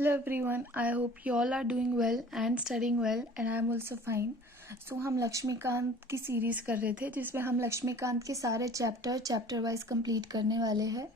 Hello everyone, I hope you all are doing well and studying well and I am also fine. So हम लक्ष्मीकांत की series कर रहे थे जिसमें हम लक्ष्मीकांत के सारे चैप्टर वाइज कंप्लीट करने वाले हैं.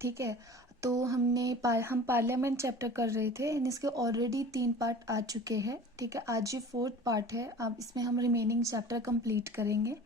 ठीक है, तो हम पार्लियामेंट चैप्टर कर रहे थे एंड इसके ऑलरेडी 3 पार्ट आ चुके हैं. ठीक है, आज ये 4th पार्ट है. अब इसमें हम रिमेनिंग चैप्टर कंप्लीट करेंगे.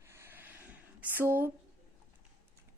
सो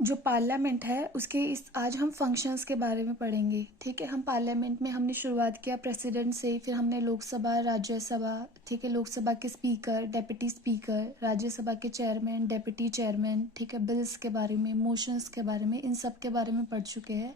जो पार्लियामेंट है उसके आज हम फंक्शंस के बारे में पढ़ेंगे. ठीक है, हम पार्लियामेंट में हमने शुरुआत किया प्रेसिडेंट से, फिर हमने लोकसभा, राज्यसभा. ठीक है, लोकसभा के स्पीकर, डेप्यूटी स्पीकर, राज्यसभा के चेयरमैन, डेप्यूटी चेयरमैन. ठीक है, बिल्स के बारे में, मोशंस के बारे में, इन सब के बारे में पढ़ चुके हैं.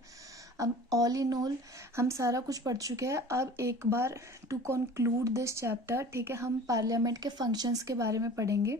अब ऑल इन ऑल हम सारा कुछ पढ़ चुके हैं. अब एक बार टू कंक्लूड दिस चैप्टर, ठीक है, हम पार्लियामेंट के फंक्शंस के बारे में पढ़ेंगे.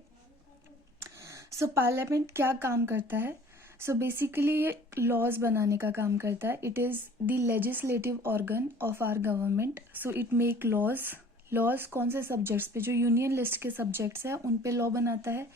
सो पार्लियामेंट क्या काम करता है? सो बेसिकली ये लॉज बनाने का काम करता है. It is the legislative organ of our government. So it make laws कौन से सब्जेक्ट्स पे? जो यूनियन लिस्ट के सब्जेक्ट्स हैं उन पे लॉ बनाता है.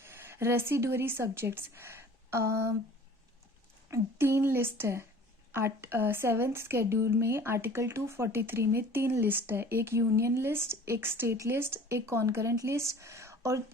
रेसिडुअरी सब्जेक्ट्स 3 लिस्ट है. 7th स्केड्यूल में आर्टिकल 243 में 3 लिस्ट है. एक यूनियन लिस्ट, एक स्टेट लिस्ट, एक कॉन्करेंट लिस्ट. और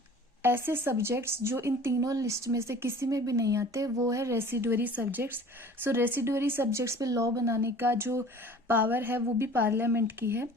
ऐसे सब्जेक्ट्स जो इन तीनों लिस्ट में से किसी में भी नहीं आते वो है रेसिडुअरी सब्जेक्ट्स. सो रेसिडुअरी सब्जेक्ट्स पे लॉ बनाने का जो पावर है वो भी पार्लियामेंट की है.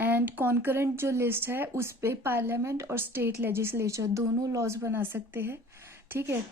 एंड कॉन्करेंट जो लिस्ट है उस पे पार्लियामेंट और स्टेट लेजिस्लेचर दोनों लॉज बना सकते हैं. ठीक है,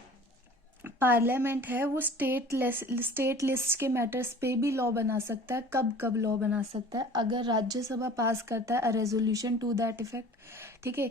पार्लियामेंट है वो स्टेट लिस्ट के मैटर्स पे भी लॉ बना सकता है. कब लॉ बना सकता है? अगर राज्यसभा पास करता है a resolution to that effect. ठीक है,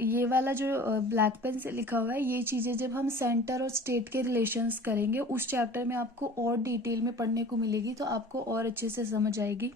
ये वाला जो ब्लैक पेन से लिखा हुआ है, ये चीज़ें जब हम सेंटर और स्टेट के रिलेशंस करेंगे उस चैप्टर में आपको और डिटेल में पढ़ने को मिलेगी, तो आपको और अच्छे से समझ आएगी.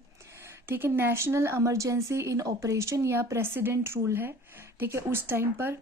ठीक है, नेशनल इमरजेंसी इन ऑपरेशन या प्रेसिडेंट रूल है. ठीक है, उस टाइम पर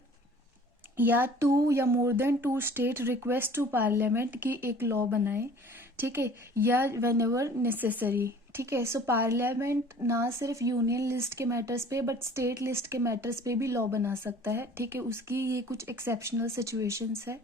या 2 या more than 2 state request to parliament की एक लॉ बनाए. ठीक है, या वेन एवर नेसेसरी. ठीक है, सो पार्लियामेंट ना सिर्फ यूनियन लिस्ट के मैटर्स पे बट स्टेट लिस्ट के मैटर्स पे भी लॉ बना सकता है. ठीक है, उसकी ये कुछ एक्सेप्शनल सिचुएशंस है.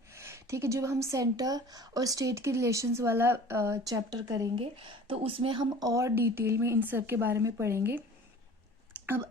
ठीक है, जब हम सेंटर और स्टेट के रिलेशंस वाला चैप्टर करेंगे तो उसमें हम और डिटेल में इन सब के बारे में पढ़ेंगे. अब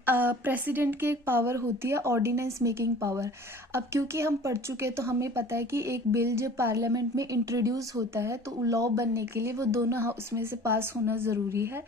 प्रेसिडेंट की एक पावर होती है ऑर्डिनेंस मेकिंग पावर. अब क्योंकि हम पढ़ चुके हैं तो हमें पता है कि एक बिल जब पार्लियामेंट में इंट्रोड्यूस होता है तो लॉ बनने के लिए वो दोनों उसमें से पास होना ज़रूरी है,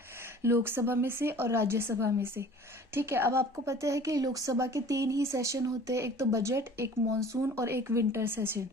लोकसभा में से और राज्यसभा में से. ठीक है, अब आपको पता है कि लोकसभा के 3 ही सेशन होते हैं, एक तो बजट, एक मॉनसून और एक विंटर सेशन.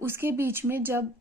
उसके बीच में जब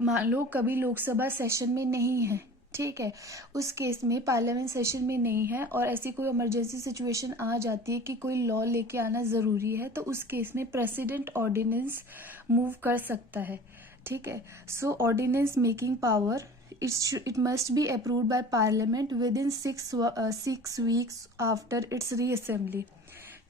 मान लो कभी लोकसभा सेशन में नहीं है, ठीक है, उस केस में पार्लियामेंट सेशन में नहीं है और ऐसी कोई इमरजेंसी सिचुएशन आ जाती है कि कोई लॉ लेके आना ज़रूरी है, तो उस केस में प्रेसिडेंट ऑर्डिनेंस मूव कर सकता है. ठीक है, so ordinance making power it must be approved by parliament within 6 weeks after its reassembly.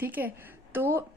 ठीक है, तो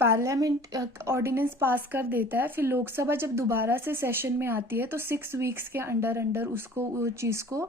पार्लियामेंट ऑर्डिनेंस पास कर देता है, फिर लोकसभा जब दोबारा से सेशन में आती है तो 6 वीक्स के अंडर उसको वो चीज़ को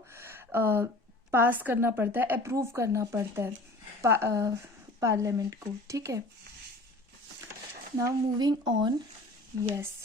पास करना पड़ता है, अप्रूव करना पड़ता है पार्लियामेंट को. ठीक है, नाउ मूविंग ऑन. यस,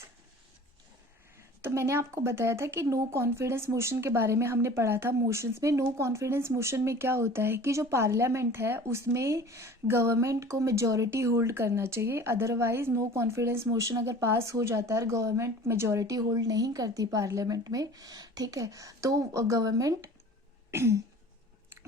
तो मैंने आपको बताया था कि नो कॉन्फिडेंस मोशन के बारे में हमने पढ़ा था. मोशंस में नो कॉन्फिडेंस मोशन में क्या होता है कि जो पार्लियामेंट है उसमें गवर्नमेंट को मेजॉरिटी होल्ड करना चाहिए. अदरवाइज नो कॉन्फिडेंस मोशन अगर पास हो जाता है, गवर्नमेंट मेजॉरिटी होल्ड नहीं करती पार्लियामेंट में, ठीक है, तो गवर्नमेंट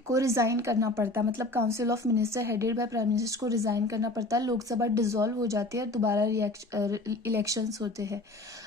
को रिज़ाइन करना पड़ता है. मतलब council of minister headed by prime minister को रिज़ाइन करना पड़ता है. लोकसभा डिसॉल्व हो जाती है और दोबारा इलेक्शंस होते हैं.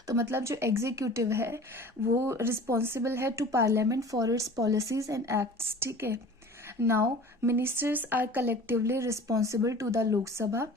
तो मतलब जो एग्जीक्यूटिव है वो रिस्पॉन्सिबल है to parliament for its policies and acts. ठीक है, now ministers are collectively responsible to the Lok Sabha.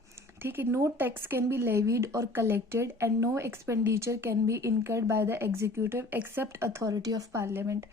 ठीक है, no tax can be levied और collected and no expenditure can be incurred by the executive except authority of parliament.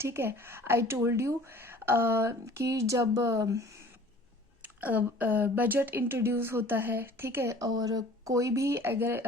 ठीक है, I told you कि जब budget introduce होता है, ठीक है, और कोई भी अगर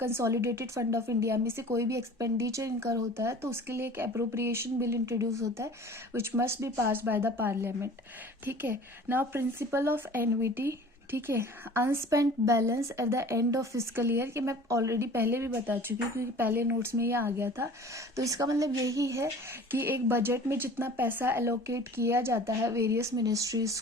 कंसोलिडेटेड फंड ऑफ इंडिया में से कोई भी एक्सपेंडिचर इनकर होता है तो उसके लिए एक अप्रोप्रिएशन बिल इंट्रोड्यूस होता है which must be pass by the parliament. ठीक है, नाउ प्रिंसिपल ऑफ एनविटी. ठीक है। Unspent balance at the end of physical year, कि मैं ऑलरेडी पहले भी बता चुकी हूँ क्योंकि पहले नोट्स में ये आ गया था। तो इसका मतलब यही है कि एक बजट में जितना पैसा एलोकेट किया जाता है वेरियस मिनिस्ट्रीज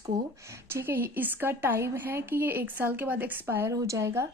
को, ठीक है, इसका टाइम है कि ये 1 साल के बाद एक्सपायर हो जाएगा।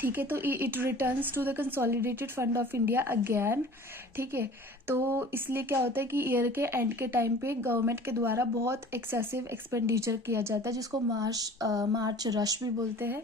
ठीक है, तो it returns to the consolidated fund of India again. ठीक है, तो इसलिए क्या होता है कि ईयर के एंड के टाइम पे गवर्नमेंट के द्वारा बहुत एक्सेसिव एक्सपेंडिचर किया जाता है, जिसको मार्च रश भी बोलते हैं।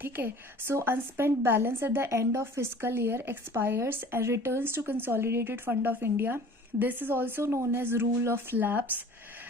ठीक है, so unspent balance at the end of physical year expires and returns to consolidated fund of India. This is also known as rule of lapse.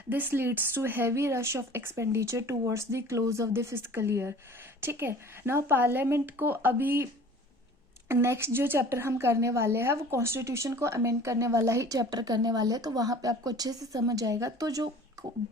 This leads to heavy rush of expenditure towards the close of the physical year. ठीक है ना, parliament को अभी next जो chapter हम करने वाले हैं वो कॉन्स्टिट्यूशन को अमेंड करने वाला ही चैप्टर करने वाले हैं, तो वहां पे आपको अच्छे से समझ आएगा। तो जो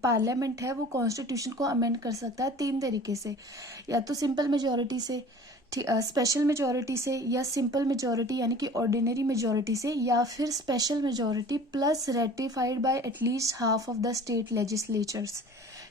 पार्लियामेंट है वो कॉन्स्टिट्यूशन को अमेंड कर सकता है 3 तरीके से, या तो सिंपल मेजोरिटी से, स्पेशल मेजोरिटी से, या सिंपल मेजोरिटी यानी कि ऑर्डिनरी मेजोरिटी से, या फिर special majority plus ratified by at least half of the state legislatures.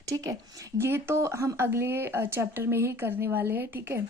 ठीक है, ये तो हम अगले चैप्टर में ही करने वाले हैं। ठीक है,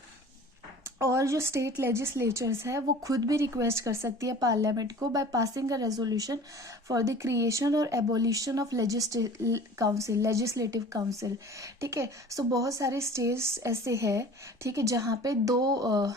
और जो स्टेट लेजिस्लेचर्स है वो खुद भी रिक्वेस्ट कर सकती है पार्लियामेंट को by passing a resolution for the creation और एबोलिशन ऑफ लेजिस्लेटिव काउंसिल। ठीक है, सो बहुत सारे स्टेट्स ऐसे हैं, ठीक है, जहाँ पे दो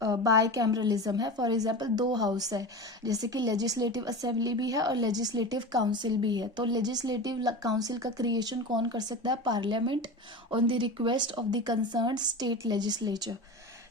बाय कैमरलिज्म है। फॉर एग्जांपल 2 हाउस है, जैसे कि लेजिस्लेटिव असेंबली भी है और लेजिस्लेटिव काउंसिल भी है। तो लेजिस्लेटिव काउंसिल का क्रिएशन कौन कर सकता है? Parliament on the request of the concern state legislature.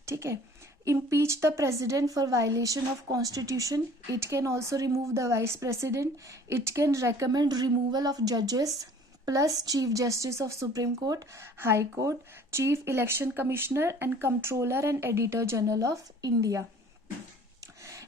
ठीक है, impeach the president for violation of constitution. It can also remove the vice president. It can recommend removal of judges plus chief justice of supreme court, high court, chief election commissioner and comptroller and editor general of India.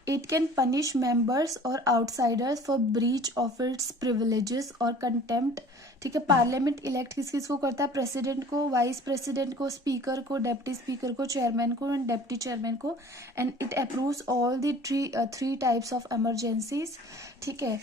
It can punish members or outsiders for breach of its privileges or contempt. ठीक है, parliament elect किस किस को करता है? President को, vice president को, speaker को, डेप्टी स्पीकर को, चेयरमैन को एंड डेप्टी चेयरमैन को। And it approves all the three types of emergencies. ठीक है,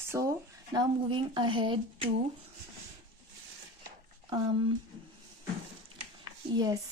so now moving ahead to yes,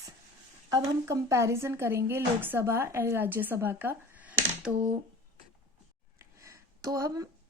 अब हम कंपैरिजन करेंगे लोकसभा और राज्यसभा का। तो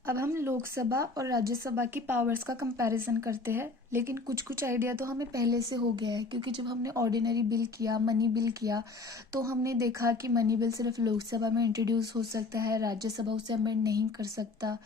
अब हम लोकसभा और राज्यसभा की पावर्स का कंपैरिजन करते हैं, लेकिन कुछ कुछ आइडिया तो हमें पहले से हो गया है, क्योंकि जब हमने ऑर्डिनरी बिल किया, मनी बिल किया, तो हमने देखा कि मनी बिल सिर्फ लोकसभा में इंट्रोड्यूस हो सकता है, राज्यसभा उसे अमेंड नहीं कर सकता।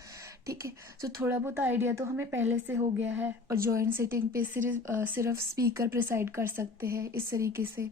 ठीक है, तो थोड़ा बहुत आइडिया तो हमें पहले से हो गया है। और जॉइंट सिटिंग पे सिर्फ स्पीकर प्रिसाइड कर सकते हैं, इस तरीके से।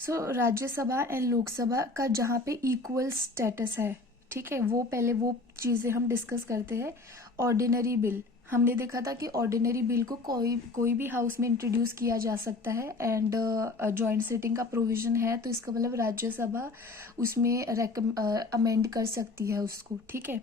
सो राज्यसभा एंड लोकसभा का जहाँ पे इक्वल स्टेटस है, ठीक है, वो पहले वो चीज़ें हम डिस्कस करते हैं। ऑर्डिनरी बिल, हमने देखा था कि ऑर्डिनरी बिल को कोई भी हाउस में इंट्रोड्यूस किया जा सकता है एंड जॉइंट सिटिंग का प्रोविजन है, तो इसका मतलब राज्यसभा उसमें अमेंड कर सकती है उसको। ठीक है,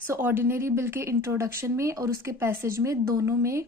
सो ऑर्डिनरी बिल के इंट्रोडक्शन में और उसके पैसेज में दोनों में,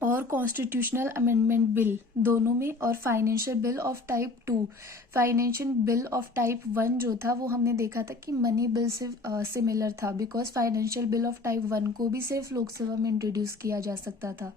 और कॉन्स्टिट्यूशनल अमेंडमेंट बिल दोनों में, और financial bill of type 2, financial bill of type 1 जो था वो हमने देखा था कि मनी बिल से सिमिलर था, because financial bill of type 1 को भी सिर्फ लोकसभा में इंट्रोड्यूस किया जा सकता था।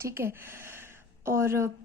ठीक है, और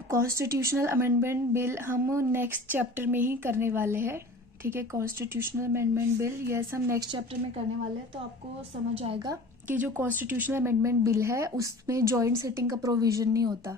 कॉन्स्टिट्यूशनल अमेंडमेंट बिल हम नेक्स्ट चैप्टर में ही करने वाले हैं। ठीक है, कॉन्स्टिट्यूशनल अमेंडमेंट बिल यस हम नेक्स्ट चैप्टर में करने वाले हैं, तो आपको समझ आएगा कि जो कॉन्स्टिट्यूशनल अमेंडमेंट बिल है उसमें जॉइंट सिटिंग का प्रोविजन नहीं होता,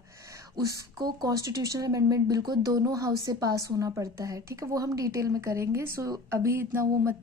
उसको कॉन्स्टिट्यूशनल अमेंडमेंट बिल को दोनों हाउस से पास होना पड़ता है। ठीक है, वो हम डिटेल में करेंगे, सो अभी इतना वो मत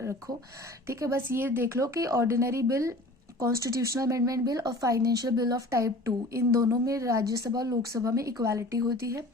रखो। ठीक है, बस ये देख लो कि ordinary bill, constitutional amendment bill और फाइनेंशियल बिल ऑफ टाइप 2, इन दोनों में राज्यसभा लोकसभा में इक्वालिटी होती है।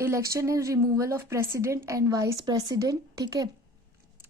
Election and removal of president and vice president, ठीक है,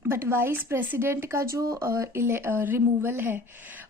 बट वाइस प्रेसिडेंट का जो रिमूवल है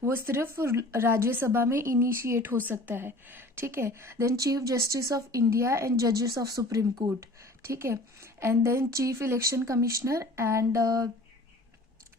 वो सिर्फ राज्यसभा में इनिशिएट हो सकता है। ठीक है, then chief justice of India and जजेस ऑफ सुप्रीम कोर्ट। ठीक है, and then chief election commissioner and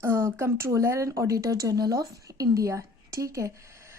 controller and auditor general of India. ठीक है,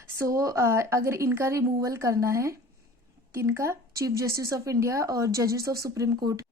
सो अगर इनका रिमूवल करना है, किनका? चीफ जस्टिस ऑफ इंडिया और जजेस ऑफ सुप्रीम कोर्ट।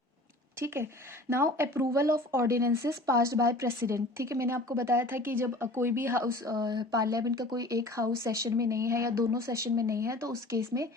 ठीक है। Now approval of ordinances passed by president, ठीक है। मैंने आपको बताया था कि जब कोई भी हाउस पार्लियामेंट का कोई एक हाउस सेशन में नहीं है या दोनों सेशन में नहीं है तो उस केस में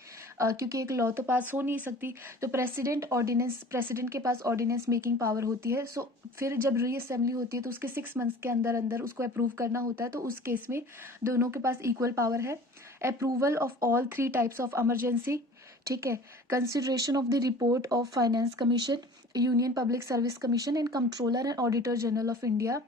क्योंकि एक लॉ तो पास हो नहीं सकती, तो प्रेसिडेंट के पास ऑर्डिनेंस मेकिंग पावर होती है। सो फिर जब री असेंबली होती है तो उसके 6 मंथ्स के अंदर अंदर उसको अप्रूव करना होता है, तो उस केस में दोनों के पास इक्वल पावर है। Approval of all 3 types of emergency, ठीक है। Consideration of the report of finance commission, union public service commission and controller and auditor general of India,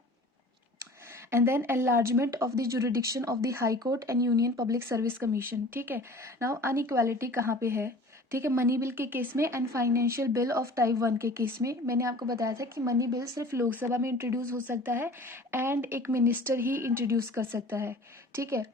and then enlargement of the jurisdiction of the high court and union public service commission, ठीक है। Now inequality कहाँ पे है, ठीक है। Money bill के case में and financial bill of type 1 के केस में मैंने आपको बताया था कि मनी बिल सिर्फ लोकसभा में इंट्रोड्यूस हो सकता है एंड एक मिनिस्टर ही इंट्रोड्यूस कर सकता है, ठीक है।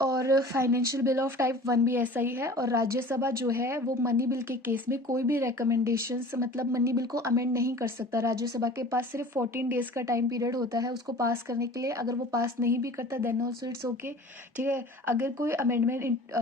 और फाइनेंशियल बिल ऑफ टाइप 1 भी ऐसा ही है। और राज्यसभा जो है वो मनी बिल के केस में कोई भी रिकमेंडेशंस मतलब मनी बिल को अमेंड नहीं कर सकता। राज्यसभा के पास सिर्फ 14 डेज का टाइम पीरियड होता है उसको पास करने के लिए। अगर वो पास नहीं भी करता देन ऑल्सो इट्स ओके, ठीक है। अगर कोई अमेंडमेंट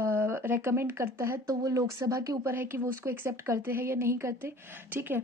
रेकमेंड करता है तो वो लोकसभा के ऊपर है कि वो उसको एक्सेप्ट करते हैं या नहीं करते, ठीक है।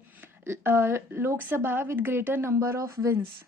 Lok Sabha with greater number of wins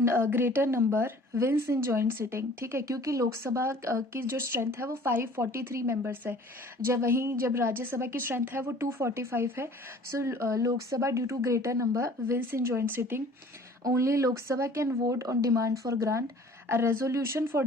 greater number wins in joint sitting, ठीक है। क्योंकि लोकसभा की जो स्ट्रेंथ है वो 543 मेंबर्स है, जब राज्यसभा की स्ट्रेंथ है वो 245 है। So Lok Sabha due to greater number wins in joint sitting, only Lok Sabha can vote on demand for grant a resolution for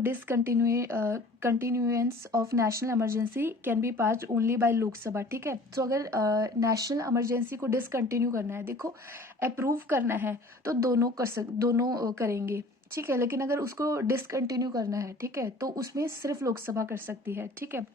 continuance of national emergency can be passed only by लोक सभा, ठीक है। तो अगर नेशनल इमरजेंसी को डिसकंटिन्यू करना है, देखो अप्रूव करना है तो दोनों करेंगे, ठीक है। लेकिन अगर उसको डिसकंटिन्यू करना है, ठीक है, तो उसमें सिर्फ लोकसभा कर सकती है, ठीक है।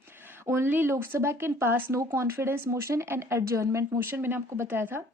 Only Lok Sabha can pass no confidence motion and adjournment motion, मैंने आपको बताया था।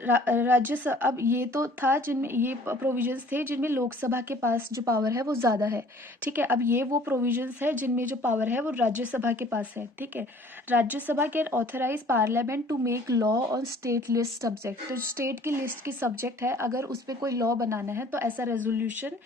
राज्यसभा, अब ये तो था जिनमें ये प्रोविजंस थे जिनमें लोकसभा के पास जो पावर है वो ज्यादा है, ठीक है। अब ये वो प्रोविजंस है जिनमें जो पावर है वो राज्यसभा के पास है, ठीक है। Rajya Sabha can authorise parliament to make law on state list subject, तो स्टेट की लिस्ट की सब्जेक्ट है अगर उस पर कोई लॉ बनाना है तो ऐसा रेजोल्यूशन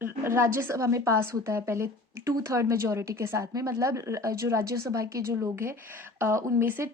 राज्यसभा में पास होता है पहले 2/3 मेजोरिटी के साथ में। मतलब जो राज्यसभा के जो लोग हैं उनमें से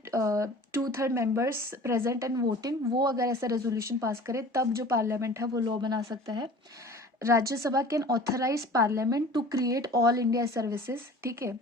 2/3 मेंबर्स प्रेजेंट एंड वोटिंग, वो अगर ऐसा रेजोल्यूशन पास करे तब जो पार्लियामेंट है वो लॉ बना सकता है। Rajya Sabha can authorise parliament to create all India services, ठीक है।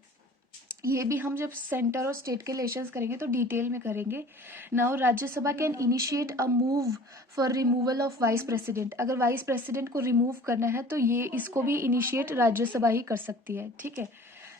ये भी हम जब सेंटर और स्टेट के इलेक्शंस करेंगे तो डिटेल में करेंगे। Now Rajya Sabha can initiate a move for removal of vice president, अगर वाइस प्रेसिडेंट को रिमूव करना है तो ये इसको भी इनिशिएट राज्यसभा ही कर सकती है, ठीक है।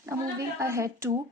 नाउ मूविंग अहेड टू,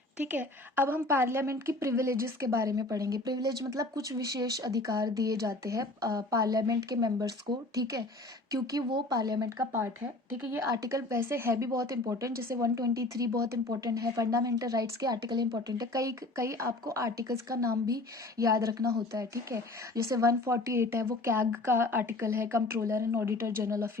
ठीक है। अब हम पार्लियामेंट की प्रिविलेजेस के बारे में पढ़ेंगे। प्रिविलेज मतलब कुछ विशेष अधिकार दिए जाते हैं पार्लियामेंट के मेंबर्स को, ठीक है, क्योंकि वो पार्लियामेंट का पार्ट है, ठीक है। ये आर्टिकल वैसे है भी बहुत इंपॉर्टेंट, जैसे 123 बहुत इंपॉर्टेंट है, फंडामेंटल राइट्स के आर्टिकल इंपॉर्टेंट है। कई कई आपको आर्टिकल्स का नाम भी याद रखना होता है, ठीक है। जैसे 148 है वो कैग का आर्टिकल है, controller and auditor general of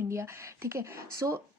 India, ठीक है। सो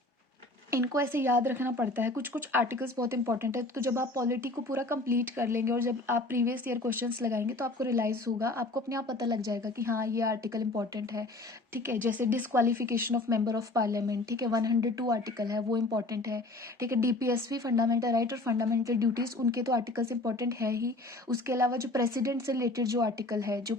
इनको ऐसे याद रखना पड़ता है, कुछ कुछ आर्टिकल्स बहुत इंपॉर्टेंट है। तो जब आप पॉलिटी को पूरा कंप्लीट कर लेंगे और जब आप प्रीवियस ईयर क्वेश्चंस लगाएंगे तो आपको रियलाइज होगा, आपको अपने आप पता लग जाएगा कि हाँ ये आर्टिकल इंपॉर्टेंट है, ठीक है। जैसे disqualification of member of parliament, ठीक है, 102 आर्टिकल है वो इंपॉर्टेंट है, ठीक है। डीपीएसपी फंडामेंटल राइट और फंडामेंटल ड्यूटीज, उनके तो आर्टिकल्स इंपॉर्टेंट है ही। उसके अलावा जो प्रेसिडेंट से रिलेटेड जो आर्टिकल है, जो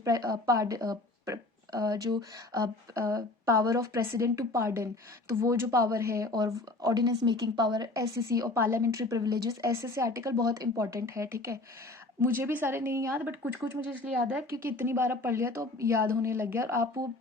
power of president to pardon, तो वो जो पावर है, और ऑर्डिनेंस मेकिंग पावर, एससीसी और पार्लियामेंट्री प्रिविलेजेस, ऐसे आर्टिकल बहुत इंपॉर्टेंट है, ठीक है। मुझे भी सारे नहीं याद बट कुछ कुछ मुझे इसलिए याद है क्योंकि इतनी बार अब पढ़ लिया तो याद होने लग गया। और आप वो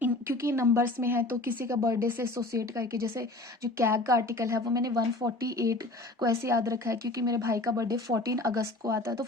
क्योंकि नंबर्स में है तो किसी का बर्थडे से एसोसिएट करके, जैसे जो कैग का आर्टिकल है वो मैंने 148 को ऐसे याद रखा है क्योंकि मेरे भाई का बर्थडे 14 अगस्त को आता है, तो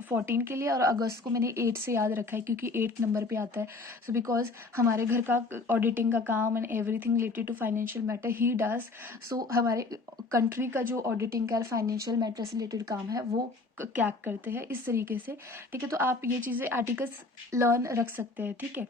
14 के लिए, और अगस्त को मैंने 8 से याद रखा है क्योंकि 8 नंबर पे आता है। सो बिकॉज हमारे घर का ऑडिटिंग का काम and everything related to financial matter ही डज, सो हमारे कंट्री का जो ऑडिटिंग का फाइनेंशियल मैटर से रिलेटेड काम है वो कैग करते हैं इस तरीके से, ठीक है। तो आप ये चीज़ें आर्टिकल्स लर्न रख सकते हैं, ठीक है।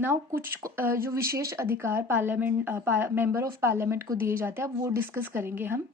नाउ कुछ जो विशेष अधिकार पार्लियामेंट मेंबर ऑफ पार्लियामेंट को दिए जाते हैं अब वो डिस्कस करेंगे हम।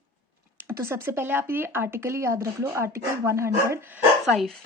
तो सबसे पहले आप ये आर्टिकल ही याद रख लो, आर्टिकल 105।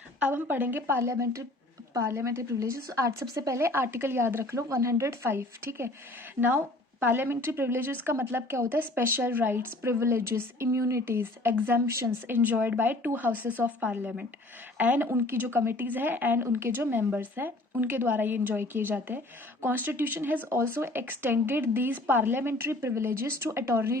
अब हम पढ़ेंगे पार्लियामेंट्री प्रिविलेजेस। आज सबसे पहले आर्टिकल याद रख लो 105, ठीक है। नाउ पार्लियामेंट्री प्रिविलेजेस का मतलब क्या होता है? Special rights, privileges, immunities, exemptions enjoyed by 2 houses of parliament and उनकी जो कमिटीज है एंड उनके जो मेंबर्स हैं उनके द्वारा ये एंजॉय किए जाते हैं. Constitution has also extended these parliamentary privileges to attorney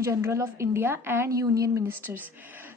general of India and union ministers.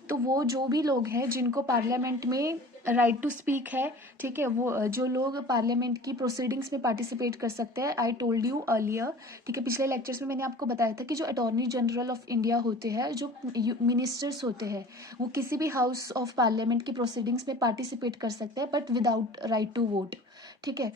तो वो जो भी लोग हैं जिनको पार्लियामेंट में राइट टू स्पीक है, ठीक है, वो जो लोग पार्लियामेंट की प्रोसीडिंग्स में पार्टिसिपेट कर सकते हैं, आई टोल्ड यू अर्लियर, ठीक है, पिछले लेक्चर्स में मैंने आपको बताया था कि जो अटॉर्नी जनरल ऑफ इंडिया होते हैं, जो मिनिस्टर्स होते हैं, वो किसी भी हाउस ऑफ पार्लियामेंट की प्रोसीडिंग्स में पार्टिसिपेट कर सकते हैं but without right to vote. ठीक है,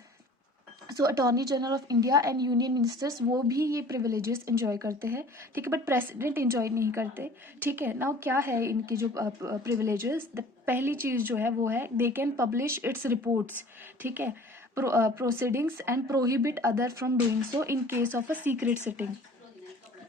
so attorney general of India and union ministers वो भी ये प्रिविलेजेस एंजॉय करते हैं. ठीक है, बट प्रेसिडेंट एंजॉय नहीं करते. ठीक है, नाउ क्या है इनकी जो प्रिविलेजेस? पहली चीज जो है वो है they can publish it's reports. ठीक है, proceedings and prohibit other from doing so in case of a secret sitting.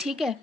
ठीक है,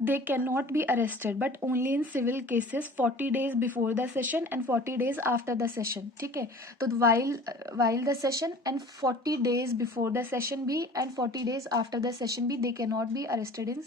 they cannot be arrested but only in civil cases 40 days before the session and 40 days after the session. ठीक है, तो while the session and 40 days before the session भी and 40 days after the session भी they cannot be arrested in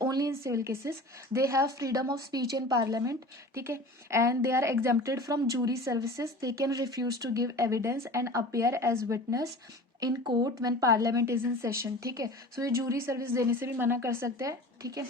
only in civil cases. They have freedom of speech in parliament. ठीक है, and they are exempted from jury services. They can refuse to give evidence and appear as witness in court when parliament is in session. ठीक है, सो ये jury service देने से भी मना कर सकते हैं. ठीक है,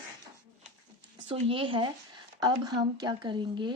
सो ये है. अब हम क्या करेंगे,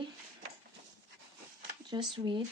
just wait,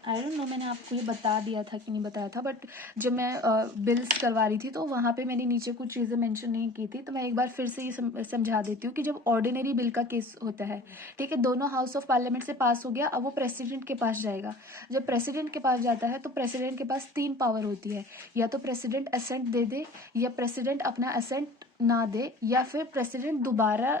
I don't know मैंने आपको ये बता दिया था कि नहीं बताया था, बट जब मैं बिल्स करवा रही थी तो वहाँ पे मैंने नीचे कुछ चीज़ें मेंशन नहीं की थी, तो मैं एक बार फिर से ये समझा देती हूँ कि जब ऑर्डिनरी बिल का केस होता है, ठीक है, दोनों हाउस ऑफ पार्लियामेंट से पास हो गया, अब वो प्रेसिडेंट के पास जाएगा. जब प्रेसिडेंट के पास जाता है तो प्रेसिडेंट के पास 3 पावर होती है, या तो प्रेसिडेंट असेंट दे दे, या प्रेसिडेंट अपना असेंट ना दे, या फिर प्रेसिडेंट दोबारा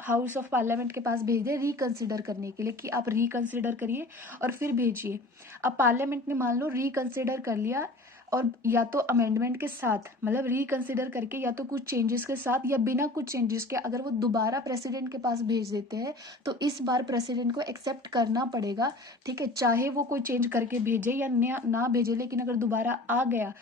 हाउस ऑफ पार्लियामेंट के पास भेज दे रिकंसिडर करने के लिए कि आप रिकंसिडर करिए और फिर भेजिए. अब पार्लियामेंट ने मान लो रिकंसिडर कर लिया, और या तो अमेंडमेंट के साथ, मतलब रिकंसिडर करके, या तो कुछ चेंजेस के साथ या बिना कुछ चेंजेस के अगर वो दोबारा प्रेसिडेंट के पास भेज देते हैं तो इस बार प्रेसिडेंट को एक्सेप्ट करना पड़ेगा. ठीक है, चाहे वो कोई चेंज करके भेजे या ना भेजे, लेकिन अगर दोबारा आ गया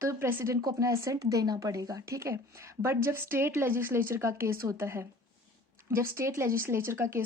तो प्रेसिडेंट को अपना असेंट देना पड़ेगा. ठीक है, बट जब स्टेट लेजिस्लेचर का केस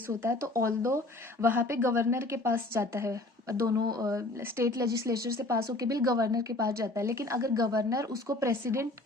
होता है, तो ऑल्दो वहाँ पे गवर्नर के पास जाता है, दोनों स्टेट लेजिस्लेचर से पास होके बिल गवर्नर के पास जाता है, लेकिन अगर गवर्नर उसको प्रेसिडेंट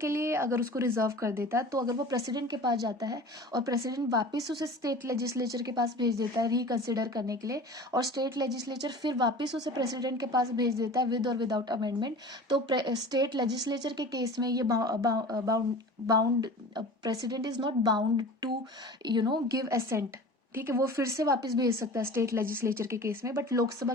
के लिए अगर उसको रिजर्व कर देता है, तो अगर वो प्रेसिडेंट के पास जाता है और प्रेसिडेंट वापस उसे स्टेट लेजिस्लेचर के पास भेज देता है रिकंसिडर करने के लिए, और स्टेट लेजिस्लेचर फिर वापस उसे प्रेसिडेंट के पास भेज देता है विद और विदाउट अमेंडमेंट, तो स्टेट लेजिस्लेचर के केस में ये bound president is not bound to give assent. ठीक है, वो फिर से वापस भेज सकता है स्टेट लेजिस्लेचर के केस में, बट लोकसभा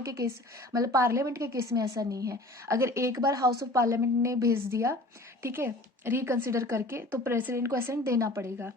के केस, मतलब पार्लियामेंट के केस में ऐसा नहीं है. अगर एक बार हाउस ऑफ पार्लियामेंट ने भेज दिया, ठीक है, रिकंसिडर करके, तो प्रेसिडेंट को असेंट देना पड़ेगा.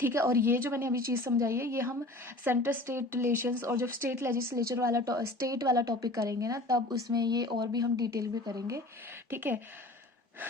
ठीक है, और ये जो मैंने अभी चीज़ समझाई है, ये हम सेंटर स्टेट रिलेशंस और जब स्टेट लेजिस्लेचर वाला टॉपिक करेंगे ना, तब उसमें ये और भी हम डिटेल में करेंगे. ठीक है,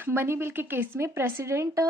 मनी बिल के केस में प्रेसिडेंट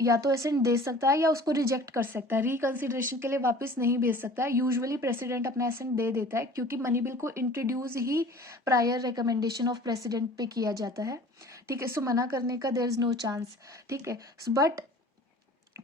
या तो असेंट दे सकता है या उसको रिजेक्ट कर सकता है, रिकंसिडरेशन के लिए वापस नहीं भेज सकता है. यूजुअली प्रेसिडेंट अपना असेंट दे देता है, क्योंकि मनी बिल को introduce he prior recommendation of president पे किया जाता है. ठीक है, सो मना करने का देयर इज नो चांस. ठीक है, but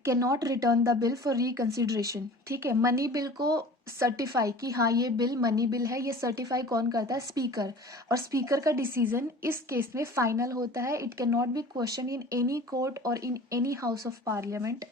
can not return the bill for reconsideration. ठीक है, मनी बिल को सर्टिफाई कि हाँ ये बिल मनी बिल है, ये सर्टिफाई कौन करता है? स्पीकर. और स्पीकर का डिसीजन इस केस में फाइनल होता है. It can not be question in any court और in any house of parliament.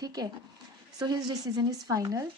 ठीक है, so his decision is final.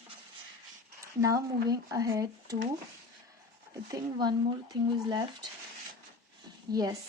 Now moving ahead to, I think one more thing is left. Yes,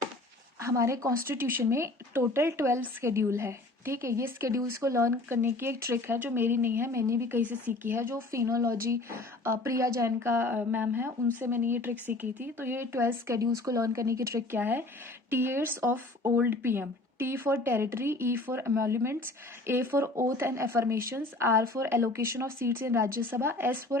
हमारे constitution में total 12 schedule है. ठीक है, ये schedules को लर्न करने की एक ट्रिक है जो मेरी नहीं है, मैंने भी कहीं से सीखी है, जो फिनोलॉजी प्रिया जैन का मैम है, उनसे मैंने ये ट्रिक सीखी थी. तो ये 12 स्केड्यूल्स को लर्न करने की ट्रिक क्या है? Tears of old PM. T for territory, E for emoluments, A for oath and affirmations, R for allocation of seats in Rajya Sabha, S for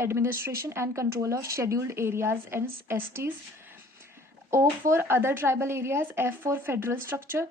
administration and control of scheduled areas and STs, O for other tribal areas, F for federal structure.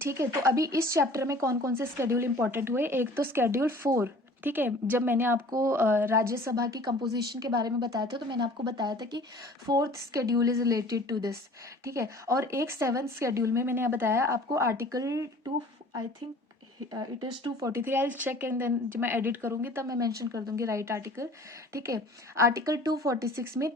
ठीक है, तो अभी इस chapter में कौन कौन से schedule important हुए? एक तो स्केड्यूल 4, ठीक है। जब मैंने आपको राज्यसभा की कंपोजिशन के बारे में बताया था तो मैंने आपको बताया था कि 4th schedule is related to this, ठीक है। और एक 7th शेड्यूल में मैंने बताया आपको article 2, I think it is 243, I check and then जब मैं एडिट करूंगी तब मैं मेंशन कर दूंगी राइट आर्टिकल, ठीक है। आर्टिकल 246 में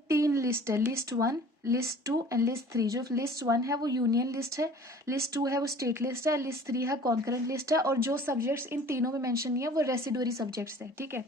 3 लिस्ट है, लिस्ट 1, लिस्ट 2 एंड लिस्ट 3। जो लिस्ट 1 है वो यूनियन लिस्ट है, लिस्ट 2 है वो स्टेट लिस्ट है, लिस्ट 3 है कॉन्करेंट लिस्ट है, और जो सब्जेक्ट्स इन तीनों में मेंशन नहीं है वो रेसिडुअरी सब्जेक्ट्स है, ठीक है।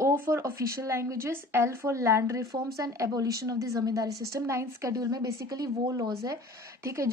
O for official languages, L for land reforms and abolition of the zamindari system. 9th schedule में बेसिकली वो लॉज है, ठीक है,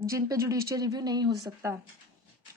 जिन पे जुडिशियल रिव्यू नहीं हो सकता,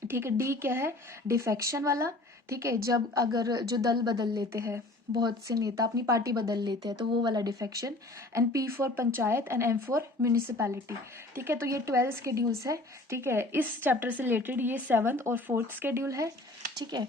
ठीक है। डी क्या है, डिफेक्शन वाला, ठीक है, जब अगर जो दल बदल लेते हैं, बहुत से नेता अपनी पार्टी बदल लेते हैं तो वो वाला defection. And P for panchayat and M for municipality, ठीक है। तो ये 12 शेड्यूल्स है, ठीक है। इस चैप्टर से रिलेटेड ये 7th और 4th शेड्यूल है, ठीक है।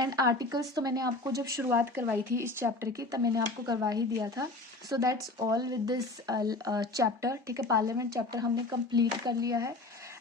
एंड आर्टिकल्स तो मैंने आपको जब शुरुआत करवाई थी इस चैप्टर की तब मैंने आपको करवा ही दिया था। So that's all with this chapter, ठीक है। पार्लियामेंट चैप्टर हमने कंप्लीट कर लिया है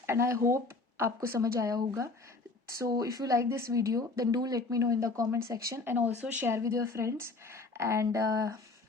एंड आई होप आपको समझ आया होगा। So if you like this video then do let me know in the comment section and also share with your friends, and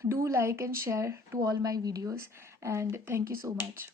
do like and share to all my videos, and thank you so much.